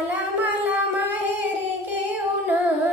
सणाला मला माहेरी घेऊन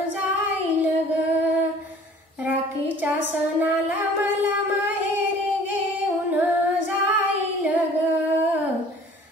जाईल ग। राखीच्या सणाला मला माहेरी घेऊन जाईल ग।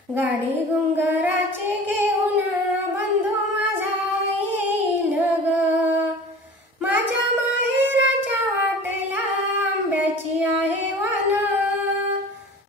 गाडी घुंगराची घेऊन बंधू माझा येईल ग। माझ्या माहेराच्या वाटेला आंब्याची आहे वन।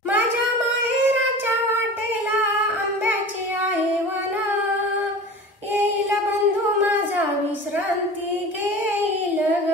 माझ्या माहेराच्या वाटेला आंब्याची आहे वन। येईल बंधू माझा विश्रांती घेईल ग।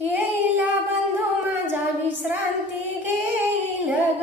येईल बंधू माझा विश्रांती घेईल ग।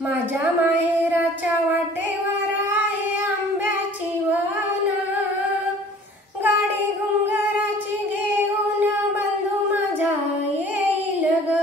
माझ्या माहेराच्या वाटेवर आहे आंब्याची वन। गाडी घुंगराची घेऊन बंधू माझा येईल ग।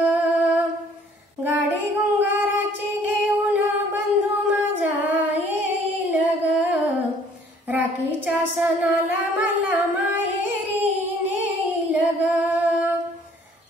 गाडी घुंगराची घेऊन बंधू माझा येईल ग। राखीच्या सणाला मला माहेरी नेईल ग।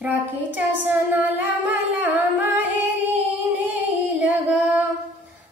राखीच्या सणाला मला माहेरी नेईल ग।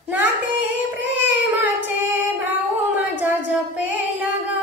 नाते प्रेमाचे भाऊ माझा जपेल ग।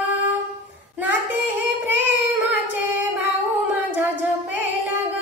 नाते प्रेमाचे भाऊ माझा जपेल ग।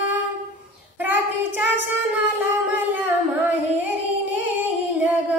राखीच्या सणाला मला माहेरी नेईल ग।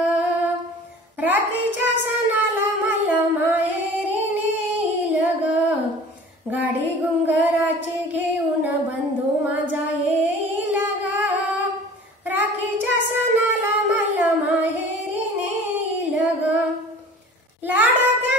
राखीच्या सणाला मला माहेरी नेईल ग। गाडी घुंगराची घेऊन बंधू माझा येईल ग। राखीच्या सणाला मला माहेरी नेईल ग। लाडक्या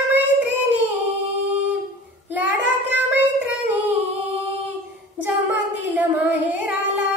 मैत्रिणी जमतील माहेराला।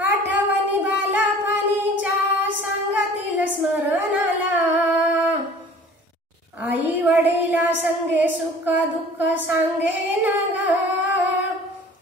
आठवणी बालपणीच्या सांगतील स्मरणाला। आई वडिला संगे सुख दुःख सांगेन ग।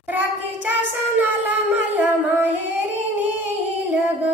राखीच्या सणाला मला माहेरी नेईल ग।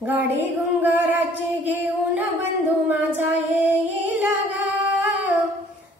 गाडी घुंगराची घेऊन बंधू माझा येईल ग।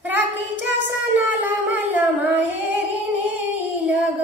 राखीच्या सणाला मला माहेरी नेईल ग।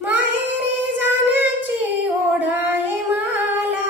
माहेरी जाण्याची ओढ आहे मला।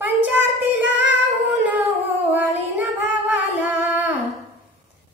पंचारतीला ऊन ओवाळीन भावाला।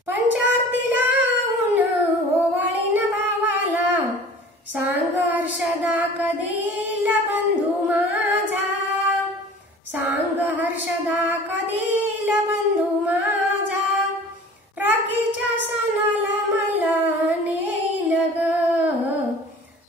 पंचारतीला ऊन ओवाळीन भावाला। सांग हर्षदा कधी येईल बंधू माझा। सांग हर्षदा कधी येईल बंधू माझा। राखीच्या सणाला मला नेईल ग।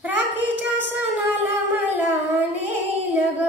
राखीच्या सणाला मला नेईल ग।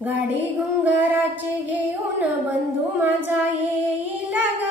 गाडी घुंगराची घेऊन बंधू माझा येईल ग।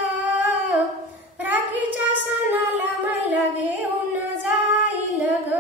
राखीच्या सणाला मला घेऊन जाईल ग।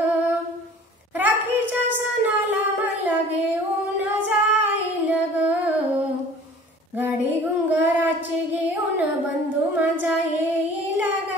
राखीच्या सणाला मला घेऊन जाईल ग। गाडी घुंगराची घेऊन बंधू माझा येईल ग।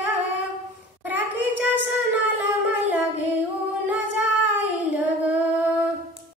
राखीच्या सणाला मला घेऊन